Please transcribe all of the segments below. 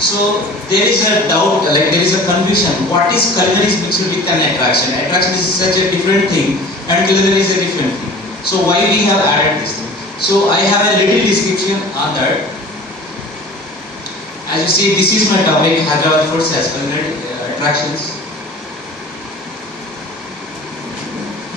So there is a doubt, like there is a confusion. What is culinary is mixed with an attraction? Attraction is such a different thing, and culinary is a different thing. So why we have added this thing? So I have a little description on that. As you see, this is my topic: Hyderabad foods as culinary attractions.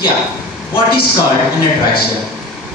Yeah, what is called an attraction?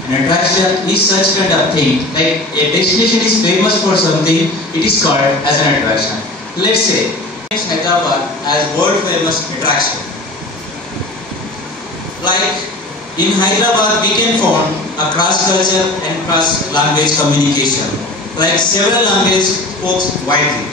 An attraction is such kind of thing, like a destination is famous for something, it is called as an attraction. Let's say Hyderabad as world famous attraction. Like in Hyderabad we can find a cross culture and cross language communication. Like several languages spoken widely.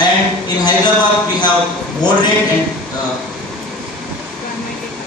And in Hyderabad we have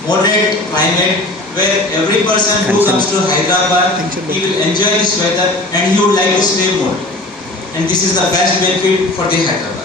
moderate climate where every person who comes to Hyderabad, he will enjoy this weather and he would like to stay more. And this is the best benefit for the Hyderabad.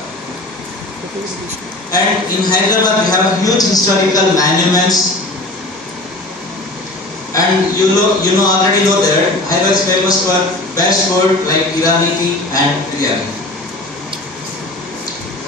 And in Hyderabad we have huge historical monuments. And you already know that Hyderabad is famous for best food like Irani tea and biryani.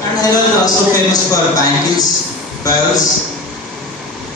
And Hyderabad is also famous for bangles, pearls,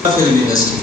film industry.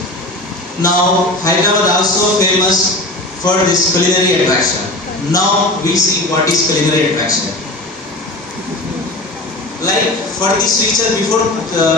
Now Hyderabad also famous for this culinary attraction. Now we see what is culinary attraction. Like for this feature, before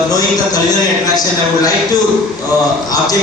knowing the culinary attraction, I would like to about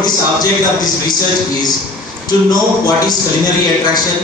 this object of this research is to know what is culinary attraction,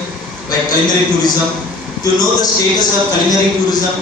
like culinary tourism, to know the status of culinary tourism,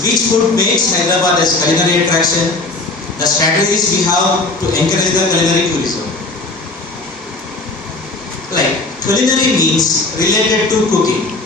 which food makes Hyderabad as culinary attraction, the strategies we have to encourage the culinary tourism. Like culinary means related to cooking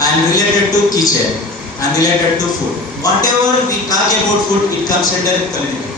and related to kitchen and related to food. Whatever we talk about food, it comes under culinary.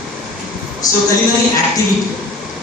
So culinary activity,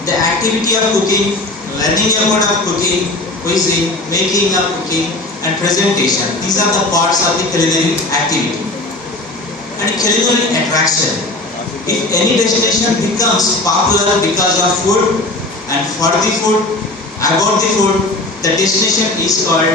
the activity of cooking, learning about of cooking, cuisine, making of cooking and presentation. These are the parts of the culinary activity. And culinary attraction. If any destination becomes popular because of food and for the food, about the food, the destination is called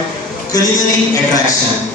culinary attraction.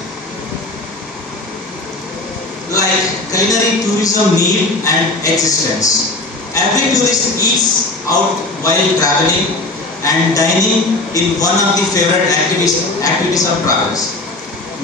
Like culinary tourism need and existence. Every tourist eats out while traveling and dining in one of the favorite activities of travels.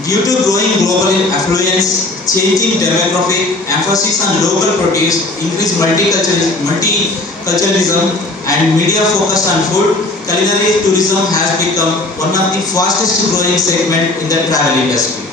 Due to growing global affluence, changing demographic, emphasis on local produce, increased multiculturalism and media focus on food, culinary tourism has become one of the fastest growing segment in the travel industry.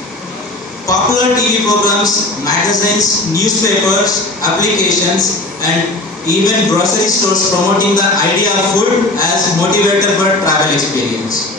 Popular TV programs, magazines, newspapers, applications and even grocery stores promoting the idea of food as motivator for travel experience.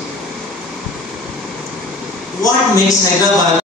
What makes Hyderabad